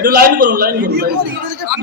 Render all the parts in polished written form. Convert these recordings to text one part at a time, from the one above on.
একটু লাইন করুন, লাইন করুন,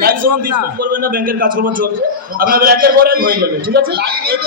লাইন করুন, ডিস্টার্ব করবেন না, ব্যাংকের কাজকর্ম চলছে, আপনাদের একের পর এক হয়ে যাবে, ঠিক আছে? ওয়েট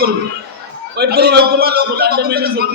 করুন, ওয়েট করুন, লাইনটা মেনটেন করুন।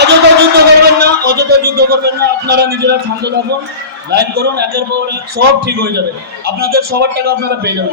অযথা যুদ্ধ করবেন না, অযথা যুদ্ধ করবেন না, আপনারা নিজেরা শান্ত থাকুন, লাইন করুন, একের পর এক সব ঠিক হয়ে যাবে, আপনাদের সবার টাকা আপনারা পেয়ে যাবেন।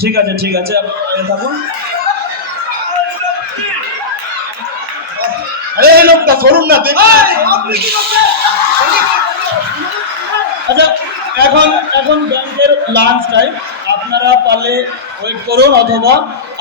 ঠিক আছে, ঠিক আছে, থাকুন। আরে এই লোকটা সরুন না, আচ্ছা, এখন এখন ব্যাংকের লাঞ্চ টাইম, আপনারা পারলে ওয়েট করুন, অথবা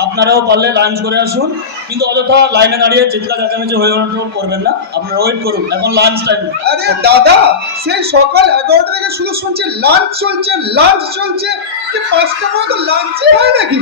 আপনারাও পারলে লাঞ্চ করে আসুন, কিন্তু অযথা লাইনে দাঁড়িয়ে চিৎকার চেঁচামেচি হয়ে করবেন না, আপনারা ওয়েট করুন, এখন লাঞ্চ টাইম। আরে দাদা, সেই সকাল 11টা থেকে শুধু শুনছি লাঞ্চ চলছে, লাঞ্চ চলছে, কি 5টা পর্যন্ত লাঞ্চই হয় নাকি?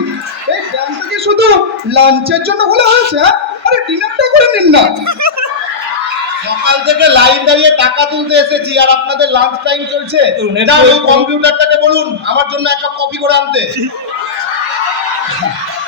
এই ব্যাংকটা কি শুধু লাঞ্চের জন্য খোলা হয়েছে? আরে ডিনারটা করে নিন না। সকাল থেকে লাইন দাঁড়িয়ে টাকা তুলতে এসেছি আর আপনাদের লাঞ্চ টাইম চলছে। ওই কম্পিউটারটাকে বলুন আমার জন্য একটা কপি করে আনতে।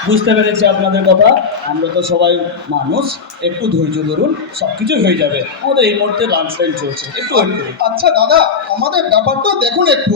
বুঝতে পেরেছি আপনাদের কথা, আমরা তো সবাই মানুষ, একটু ধৈর্য ধরুন, সব কিছু হয়ে যাবে, আমাদের এই মুহূর্তে লাঞ্চ টাইম চলছে, একটু ওয়েট করুন। আচ্ছা দাদা, আমাদের ব্যাপারটা দেখুন একটু।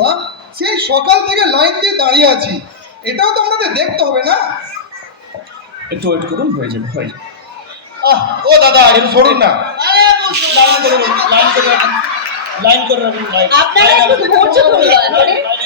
সেই সকাল থেকে লাইন দিয়ে দাঁড়িয়ে আছি, এটাও তো আমাদের দেখতে হবে না? একটু ওয়েট করুন, হয়ে যাবে, হয়ে যাবে। ও দাদা একটু সরুন না। লাইন করে রাখুন, লাইন করে রাখুন, লাইন করে রাখুন,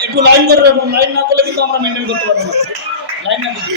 একটু লাইন করে রাখুন, লাইন না করলে কিন্তু আমরা মেনটেন করতে পারবো না, লাইন না করলে।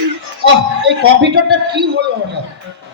এই কম্পিউটারটা কি হলো হঠাৎ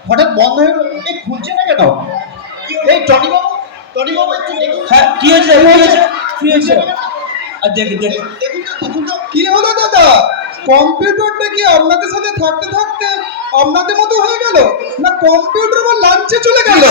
হঠাৎ বন্ধ হয়ে গেল, এই খুলছে না কেন? এই টনি বাবু একটু দেখুন। হ্যাঁ, কি হয়েছে, কি হয়েছে, কি হয়েছে? আর দেখুন, দেখুন, দেখুন তো কি হলো দাদা? কম্পিউটারটা কি আপনাদের সাথে থাকতে থাকতে আপনাদের মতো হয়ে গেল, না কম্পিউটার বা লাঞ্চে চলে গেল?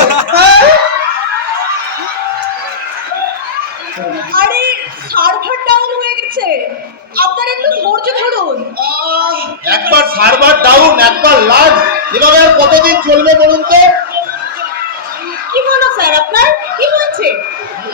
আরে সার্ভার ডাউন হয়ে গেছে, আপনারা একটু ধৈর্য ধরুন। একবার সার্ভার ডাউন, একবার লাঞ্চ, এভাবে আর কতদিন চলবে বলুন তো? কি হলো স্যার, আপনার কি হয়েছে?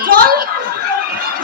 জল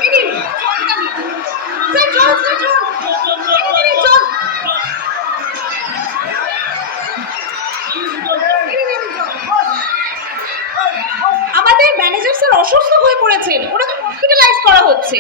এই নিন, জলটা নিন। স্যার জল, স্যার জল, এই নিন, জল। এই নিন, জল। আমাদের ম্যানেজার স্যার অসুস্থ হয়ে পড়েছেন, ওনাকে হসপিটালাইজ করা হচ্ছে।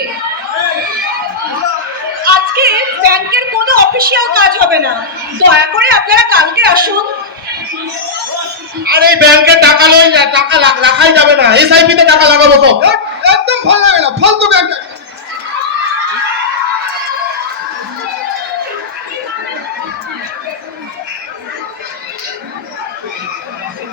আজকে ব্যাংকের কোনো অফিসিয়াল কাজ হবে না, দয়া করে আপনারা কালকে আসুন। আর এই ব্যাংকে টাকা লই না, টাকা রাখাই যাবে না, এসআইপি তে টাকা লাগাবো তো। একদম ভালো লাগে না, ফালতু ব্যাংক।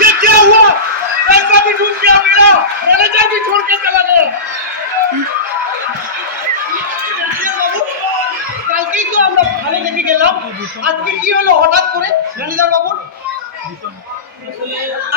ये क्या हुआ? पैसा भी डूब गया मेरा, मैनेजर भी छोड़ के चला गया। কালকেই তো আমরা ভালো দেখে গেলাম, আজকে কি হলো হঠাৎ করে ম্যানেজার বাবু?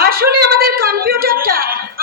আসলে আমাদের কম্পিউটারটা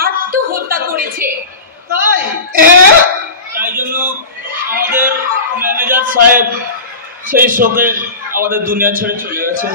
আত্মহত্যা করেছে। তাই তাই জন্য আমাদের ম্যানেজার সাহেব সেই শোকে আমাদের দুনিয়া ছেড়ে চলে গেছে,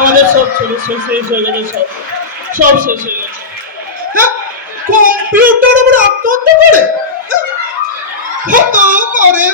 আমাদের সব ছেড়ে শেষ হয়ে গেছে, সব শেষ হয়ে গেছে। কম্পিউটার আবার আত্মহত্যা করে? হতে পারে।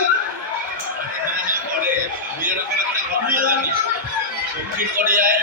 দক্ষিণ কোরিয়ায়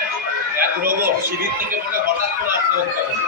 এক রোবট সিঁড়ির থেকে পড়ে হঠাৎ করে আত্মহত্যা করে।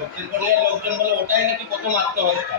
দক্ষিণ কোরিয়ার লোকজন বলে ওটাই নাকি প্রথম আত্মহত্যা।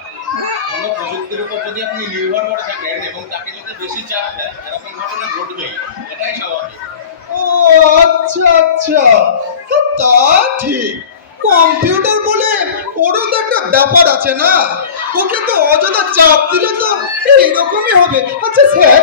কোনো প্রযুক্তির উপর যদি আপনি নির্ভর করে থাকেন এবং তাকে যদি বেশি চাপ দেয়, এরকম ঘটনা ঘটবেই, এটাই স্বাভাবিক। ও আচ্ছা আচ্ছা, তা ঠিক। কম্পিউটার বলে ওরও তো একটা ব্যাপার আছে না, ওকে তো অযথা চাপ দিলে তো এইরকমই হবে। আচ্ছা স্যার,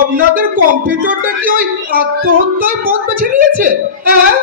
আপনাদের কম্পিউটারটা কি ওই আত্মহত্যায় পথ বেছে নিয়েছে? হ্যাঁ,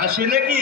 হাসে নাকি?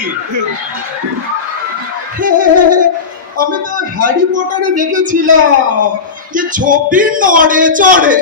আমি তো হ্যারি পটারে দেখেছিলাম যে ছবি নড়ে চড়ে।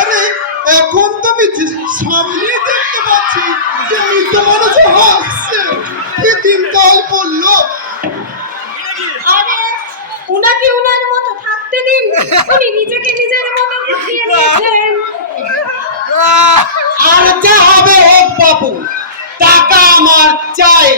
আরে এখন তো আমি সামনে দেখতে পাচ্ছি যে মৃত মানুষ হাসছে। কি দিনকাল পড়লো। আরে উনাকে উনার মতো থাকতে দিন, উনি নিজেকে নিজের মতো গুছিয়ে নিয়েছেন। আর যা হবে হোক বাবু, টাকা আমার চাই।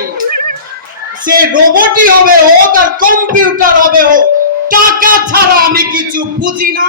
সে রোবটই হবে হোক আর কম্পিউটার হবে হোক, টাকা ছাড়া আমি কিছু বুঝি না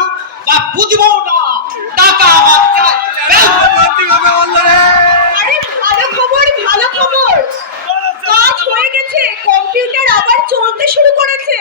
বা বুঝবো না। টাকা আমার চাই। আরে ভালো খবর, ভালো খবর, কাজ হয়ে গেছে, কম্পিউটার আবার চলতে শুরু করেছে।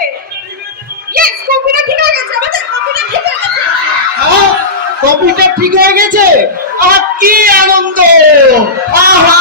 ইয়েস, কম্পিউটার ঠিক হয়ে গেছে, আমাদের কম্পিউটার ঠিক হয়ে গেছে। হ্যাঁ, কম্পিউটার ঠিক হয়ে গেছে। আর কি আনন্দ! আহা,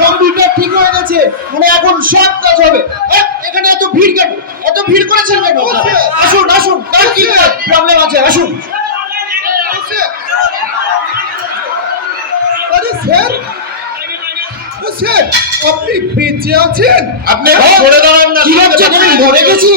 কম্পিউটার ঠিক হয়ে গেছে, মানে এখন সব কাজ হবে। এখানে এত ভিড় কেন? এত ভিড় করেছেন কেন? আসুন আসুন, কার কি প্রবলেম আছে? আসুন। আরে স্যার, ও স্যার, আপনি বেঁচে আছেন? আপনি এখন সরে দাঁড়ান না। কি হচ্ছে? আমি মরে গেছি?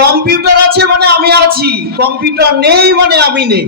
কম্পিউটার আছে মানে আমি আছি, কম্পিউটার নেই মানে আমি নেই।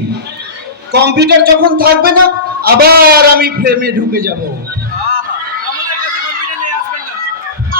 কম্পিউটার যখন থাকবে না, আবার আমি ফ্রেমে ঢুকে যাব।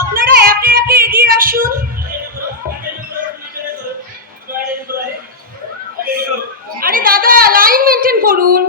আপনারা একে একে এগিয়ে আসুন। আরে দাদা, লাইন মেনটেন করুন।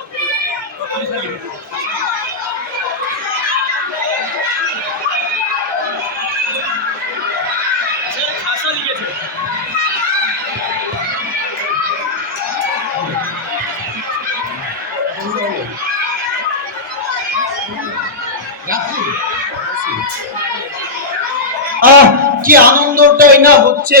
আহ, কি আনন্দটাই না হচ্ছে,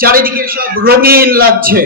চারিদিকে সব রঙিন লাগছে।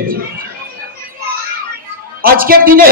আজকের দিনে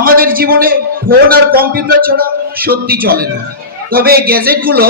আমাদের জীবনে ফোন আর কম্পিউটার ছাড়া সত্যি চলে না। তবে এই গ্যাজেটগুলো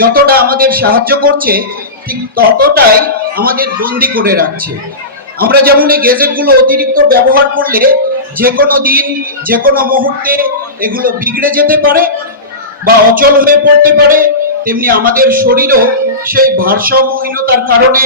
যতটা আমাদের সাহায্য করছে, ঠিক ততটাই আমাদের বন্দি করে রাখছে। আমরা যেমন এই গ্যাজেটগুলো অতিরিক্ত ব্যবহার করলে যে কোনো দিন, যে কোনো মুহূর্তে এগুলো বিগড়ে যেতে পারে বা অচল হয়ে পড়তে পারে, তেমনি আমাদের শরীরও সেই ভারসাম্যহীনতার কারণে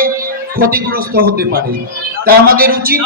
ক্ষতিগ্রস্ত হতে পারে। তাই আমাদের উচিত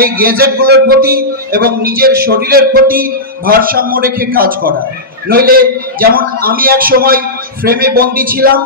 এই গ্যাজেটগুলোর প্রতি এবং নিজের শরীরের প্রতি ভারসাম্য রেখে কাজ করা। নইলে যেমন আমি এক সময় ফ্রেমে বন্দি ছিলাম,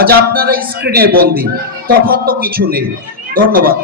আজ আপনারা স্ক্রিনে বন্দি, তফাৎ তো কিছু নেই। ধন্যবাদ।